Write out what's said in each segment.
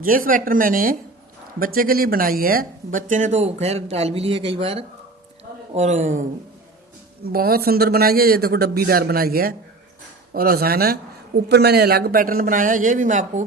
ये स्वेटर मैंने बच्चे के लिए बनाई है। बच्चे ने तो खैर डाल भी ली है कई बार, और बहुत सुंदर बनाई है। ये देखो डब्बीदार बनाई है और आसान है। ऊपर मैंने अलग पैटर्न बनाया है, ये भी मैं आपको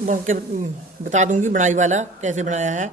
बुन के बता दूंगी बनाई वाला कैसे बनाया है।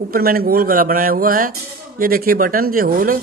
ऊपर मैंने गोल गला बनाया हुआ है। ये देखिए बटन, ये होल,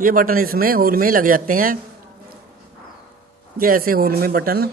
ये बटन इसमें होल में लग जाते हैं। ये ऐसे होल में बटन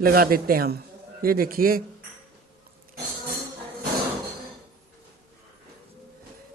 लगा देते हैं हम। ये देखिए,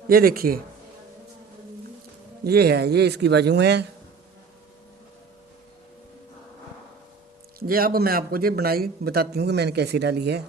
ये देखिए, ये है, ये इसकी बाजू है। ये अब मैं आपको ये बनाई बताती हूँ कि मैंने कैसे डाली है।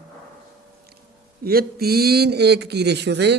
ये 3:1 की रेशियो से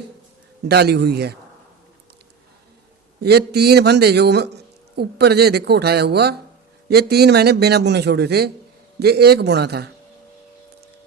डाली हुई है। ये 3 फंदे जो ऊपर ये देखो उठाया हुआ, ये 3 मैंने बिना बुने छोड़े थे। ये एक बुना था,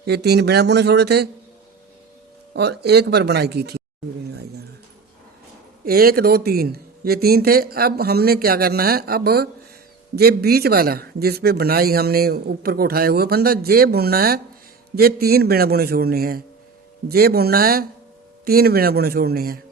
ये 3 बिना बुने छोड़े थे और एक पर बनाई की थी। 1 2 3, ये 3 थे। अब हमने क्या करना है, अब ये बीच वाला जिस पे बनाई हमने ऊपर को उठाया हुआ फंदा, ये बुनना है। ये 3 बिना बुने छोड़ने हैं। ये बुनना है, 3 बिना बुने छोड़ने हैं।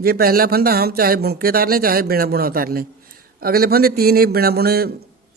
ये पहला फंदा हम चाहे बुन के उतार लें चाहे बिना बुना उतार लें। अगले फंदे 3 ही बिना बुने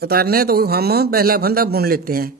उतारने हैं तो हम पहला फंदा बुन लेते हैं।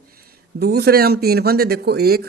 दूसरे हम 3 फंदे देखो 1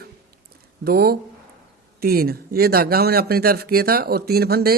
2 3, ये धागा हमने अपनी तरफ किया था और 3 फंदे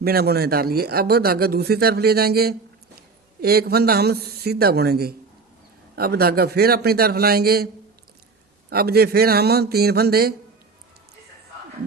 बिना बुने उतार लिए। अब धागा दूसरी तरफ ले जाएंगे, एक फंदा हम सीधा बुनेंगे। अब धागा फिर अपनी तरफ लाएंगे। अब ये फिर हम 3 फंदे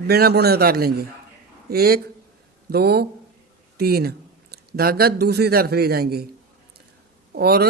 बिना बुने उतार लेंगे, 1 2 3, धागा दूसरी तरफ ले जाएंगे और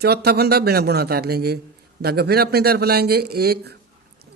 चौथा फंदा बिना बुना उतार लेंगे। धागा फिर अपनी तरफ लाएंगे। एक,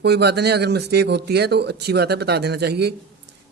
कोई बात नहीं, अगर मिस्टेक होती है तो अच्छी बात है, बता देना चाहिए।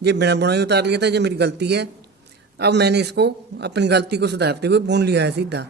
ये बिना बुना ही उतार लिया था, ये मेरी गलती है। अब मैंने इसको अपनी गलती को सुधारते हुए बुन लिया है सीधा।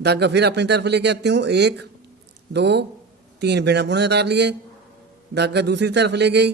धागा फिर अपनी तरफ लेके आती हूँ, 1 2 3 बिना बुने उतार लिए। धागा दूसरी तरफ ले गई,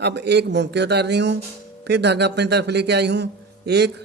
अब एक बुन के उतार रही हूँ। फिर धागा अपनी तरफ लेके आई हूँ, 1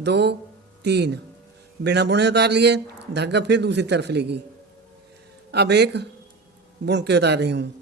2 3 बिना बुने उतार लिए। धागा फिर दूसरी तरफ ले गई, अब एक बुन के उतार रही हूँ।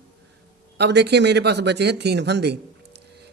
अब देखिए मेरे पास बचे हैं 3 फंदे।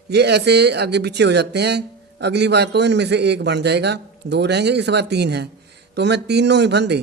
ये ऐसे आगे पीछे हो जाते हैं। अगली बार तो इनमें से एक बन जाएगा, 2 रहेंगे, इस बार 3 हैं तो मैं तीनों ही फंदे,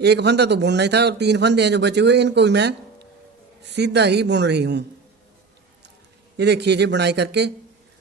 एक फंदा तो बुनना ही था और 3 फंदे हैं जो बचे हुए, इनको भी मैं सीधा ही बुन रही हूँ। ये देखिए, ये बुनाई करके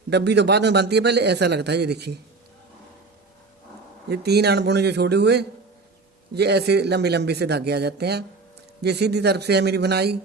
डब्बी तो बाद में बनती है, पहले ऐसा लगता है। ये देखिए, ये 3 अनबुने जो छोड़े हुए, ये ऐसे लंबे लंबे से धागे आ जाते हैं। ये सीधी तरफ से है मेरी बनाई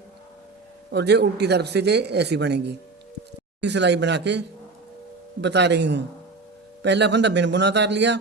और ये उल्टी तरफ से ये ऐसी बनेगी। सिलाई बना के बता रही हूँ। पहला फंदा बिन बुना उतार लिया,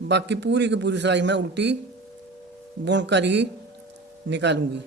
बाकी पूरी की पूरी सिलाई मैं उल्टी बुनकर ही निकालूंगी।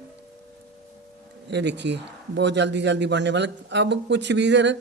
ये देखिए, बहुत जल्दी जल्दी बढ़ने वाला। अब कुछ भी इधर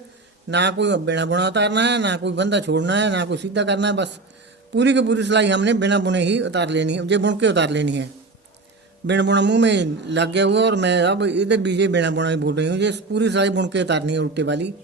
ना कोई बिना बुना उतारना है, ना कोई बंदा छोड़ना है, ना कोई सीधा करना है। बस पूरी की पूरी सिलाई हमने बिना बुने ही उतार लेनी है, ये बुन के उतार लेनी है। बिना बुना मुंह में लग गया हुआ और मैं अब इधर भी ये बिना बुना ही बोल रही हूँ। ये पूरी सिलाई बुन के उतारनी है उल्टे वाली।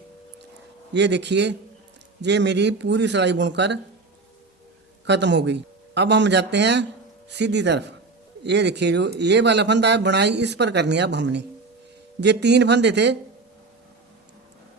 ये देखिए, ये मेरी पूरी सिलाई बुनकर ख़त्म हो गई। अब हम जाते हैं सीधी तरफ। ये देखिए, जो ये वाला फंदा है बुनाई इस पर करनी है। अब हमने ये 3 फंदे थे,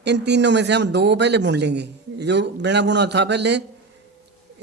इन तीनों में से हम 2 पहले बुन लेंगे। जो बिना बुना था पहले,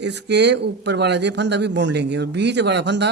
इसके ऊपर वाला ये फंदा भी बुन लेंगे और बीच वाला फंदा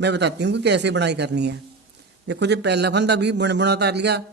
मैं बताती हूँ कि कैसे बुनाई करनी है। देखो, जो पहला फंदा भी बुना बुना उतार लिया,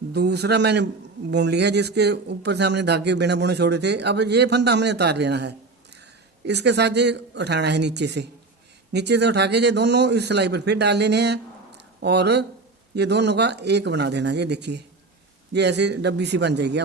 दूसरा मैंने बुन लिया जिसके ऊपर से हमने धागे बिना बुने छोड़े थे। अब ये फंदा हमने उतार लेना है, इसके साथ ये उठाना है नीचे से उठा के ये दोनों इस सिलाई पर फिर डाल लेने हैं और ये दोनों का एक बना देना। ये देखिए, ये ऐसे डब्बी सी बन जाएगी।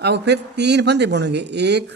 अब फिर 3 फंदे बुनेंगे, 1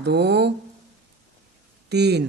2 3।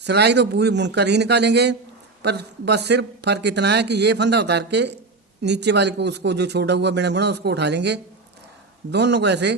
सिलाई तो पूरी बुनकर ही निकालेंगे, पर बस सिर्फ फर्क इतना है कि ये फंदा उतार के नीचे वाले को, उसको जो छोटा हुआ बिना बुना उसको उठा लेंगे, दोनों को ऐसे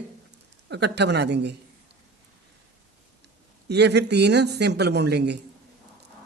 इकट्ठा बना देंगे। ये फिर 3 सिंपल बुन लेंगे।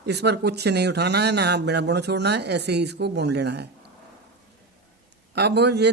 इस पर कुछ नहीं उठाना है, ना बिना बुना छोड़ना है, ऐसे ही इसको बुन लेना है। अब ये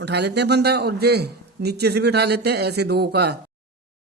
उठा लेते हैं फंदा और ये नीचे से भी उठा लेते हैं, ऐसे 2 का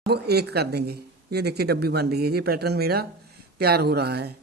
वो 1 कर देंगे। ये देखिए डब्बी बन रही है, ये पैटर्न मेरा तैयार हो रहा है।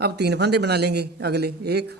अब 3 फंदे बना लेंगे अगले, 1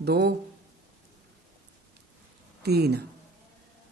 2 3।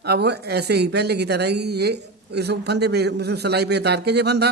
अब ऐसे ही पहले की तरह ही ये इस फंदे पे, इस सिलाई पे उतार के ये फंदा,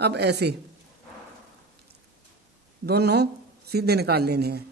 अब ऐसे दोनों सीधे निकाल लेने हैं।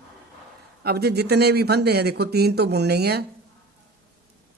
अब ये जितने भी फंदे हैं, देखो 3 तो बुनने ही हैं,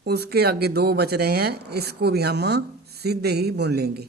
उसके आगे 2 बच रहे हैं, इसको भी हम सीधे ही बुन लेंगे।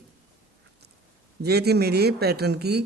ये थी मेरी पैटर्न की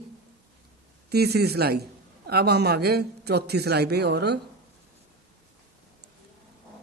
तीसरी सिलाई। अब हम आगे चौथी सिलाई पे और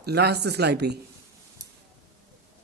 लास्ट सिलाई पे,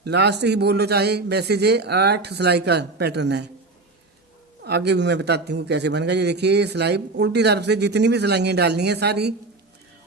लास्ट ही बोल लो चाहे, वैसे ये 8 सिलाई का पैटर्न है। आगे भी मैं बताती हूँ कैसे बनेगा। ये देखिए सिलाई उल्टी तरफ से जितनी भी सिलाइयाँ डालनी है सारी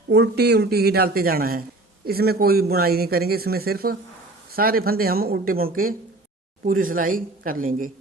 उल्टी उल्टी ही डालते जाना है। इसमें कोई बुनाई नहीं करेंगे, इसमें सिर्फ सारे फंदे हम उल्टे बुन के पूरी सिलाई कर लेंगे।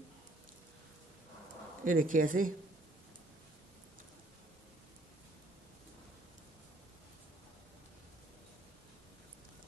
ये देखिए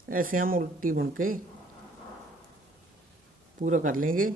ऐसे हम उल्टी बुन के पूरा कर लेंगे।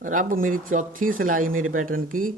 और अब मेरी चौथी सिलाई मेरे पैटर्न की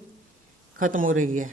ख़त्म हो रही है।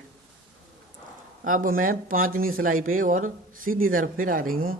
अब मैं 5वीं सिलाई पे और सीधी तरफ फिर आ रही हूँ।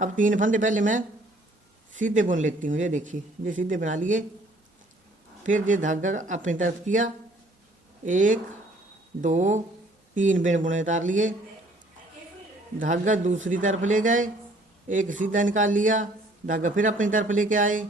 अब 3 फंदे पहले मैं सीधे बुन लेती हूँ। ये देखिए ये सीधे बना लिए, फिर ये धागा अपनी तरफ किया, 1 2 3 बिन बुने उतार लिए, धागा दूसरी तरफ ले गए, एक सीधा निकाल लिया, धागा फिर अपनी तरफ लेके आए,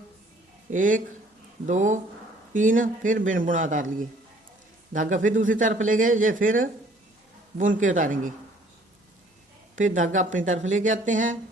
1 2 3 फिर बिन बुना उतार लिए, धागा फिर दूसरी तरफ ले गए, ये फिर बुन के उतारेंगे, फिर धागा अपनी तरफ लेके आते हैं,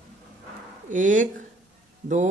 1 2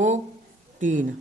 3।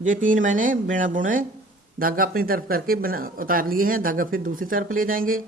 ये 3 मैंने बिना बुने धागा अपनी तरफ करके बिना उतार लिए हैं। धागा फिर दूसरी तरफ ले जाएंगे,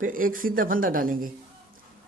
फिर एक सीधा फंदा डालेंगे,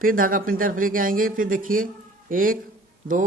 फिर धागा अपनी तरफ लेके आएंगे, फिर देखिए 1 2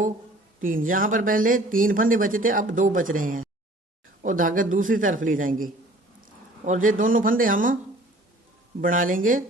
3। यहाँ पर पहले 3 फंदे बचे थे, अब 2 बच रहे हैं, और धागा दूसरी तरफ ले जाएंगे, और ये दोनों फंदे हम बना लेंगे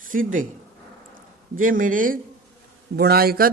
सीधे। ये मेरे बुनाई का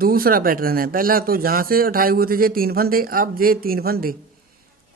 दूसरा पैटर्न है। पहला तो जहाँ से उठाए हुए थे ये 3 फंदे, अब ये 3 फंदे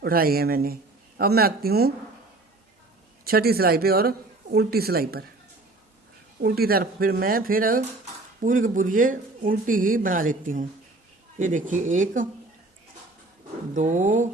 उठाए हैं मैंने। अब मैं आती हूँ छठी सिलाई पे और उल्टी सिलाई पर। उल्टी तरफ फिर मैं पूरी की पूरी ये उल्टी ही बना लेती हूँ। ये देखिए 1 2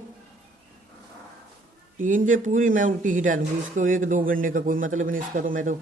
3, ये पूरी मैं उल्टी ही डालूंगी। इसको 1 2 गिनने का कोई मतलब नहीं इसका, तो मैं तो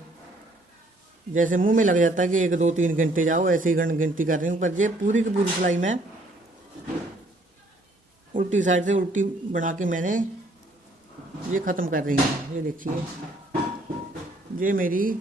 जैसे मुंह में लग जाता है कि 1 2 3 घंटे जाओ, ऐसे ही गिनती कर रही हूँ। पर ये पूरी की पूरी सिलाई मैं उल्टी साइड से उल्टी बना के मैंने ये ख़त्म कर रही हूँ। ये देखिए ये मेरी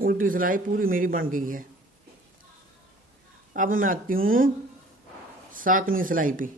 उल्टी सिलाई पूरी मेरी बन गई है। अब मैं आती हूँ 7वीं सिलाई पे,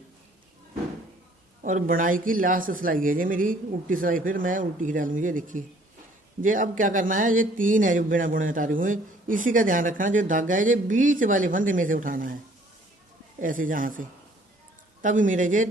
और बुनाई की लास्ट सिलाई है ये मेरी उल्टी सिलाई, फिर मैं उल्टी ही डालूंगी। ये देखिए ये अब क्या करना है, ये 3 है जो बिना बुने उतारे हुए, इसी का ध्यान रखना। जो धागा है ये बीच वाले फंदे में से उठाना है, ऐसे जहाँ से, तभी मेरे ये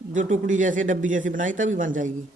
जो टुकड़ी जैसे डब्बी जैसी बनाई तभी बन जाएगी,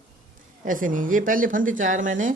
ऐसे नहीं। ये पहले फंदे 4 मैंने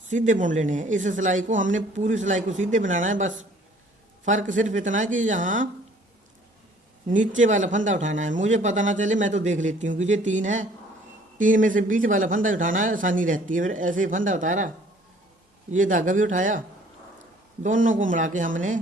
सीधे बुन लेने हैं। इस सिलाई को हमने पूरी सिलाई को सीधे बनाना है, बस फ़र्क सिर्फ इतना है कि यहाँ नीचे वाला फंदा उठाना है। मुझे पता ना चले, मैं तो देख लेती हूँ कि ये 3 है, 3 में से बीच वाला फंदा उठाना है, आसानी रहती है। फिर ऐसे ही फंदा उतारा, ये धागा भी उठाया, दोनों को मिला के हमने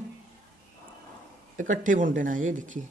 इकट्ठे बुन देना है। ये देखिए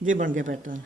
ये बन गया पैटर्न।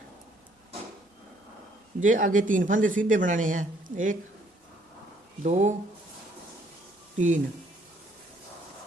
ये आगे 3 फंदे सीधे बनाने हैं, 1 2 3।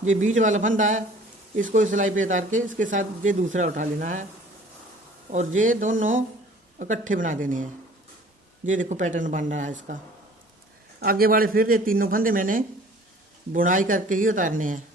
ये बीच वाला फंदा है, इसको सिलाई पे उतार के इसके साथ ये दूसरा उठा लेना है, और ये दोनों इकट्ठे बना देने हैं। ये देखो पैटर्न बन रहा है इसका। आगे वाले फिर ये 3 फंदे मैंने बुनाई करके ही उतारने हैं,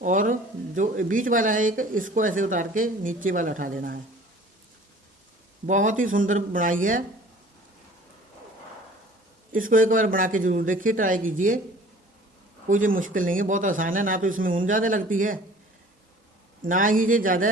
और जो बीच वाला है एक, इसको ऐसे उतार के नीचे वाला उठा लेना है। बहुत ही सुंदर बुनाई है, इसको एक बार बना के जरूर देखिए, ट्राई कीजिए। कोई ये मुश्किल नहीं है, बहुत आसान है। ना तो इसमें ऊन ज़्यादा लगती है, ना ही ये ज़्यादा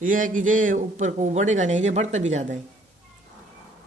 ये है कि ये ऊपर को बढ़ेगा नहीं, ये बढ़ता भी ज़्यादा है।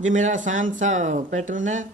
ये मेरा आसान सा पैटर्न है,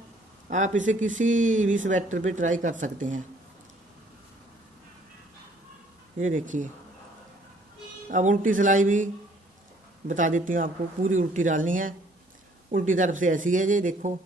आप इसे किसी भी स्वेटर पे ट्राई कर सकते हैं। ये देखिए अब उल्टी सिलाई भी बता देती हूँ आपको। पूरी उल्टी डालनी है, उल्टी तरफ से ऐसी है ये देखो,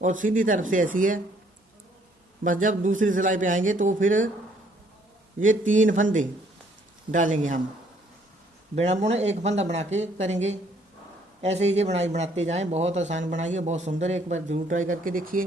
और सीधी तरफ से ऐसी है। बस जब दूसरी सिलाई पे आएंगे तो फिर ये 3 फंदे डालेंगे हम। बिना बुने एक फंदा बना के करेंगे। ऐसे ही ये बुनाई बनाते जाएं। बहुत आसान बुनाई है, बहुत सुंदर है। एक बार जरूर ट्राई करके देखिए।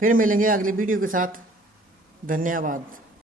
फिर मिलेंगे अगली वीडियो के साथ। धन्यवाद।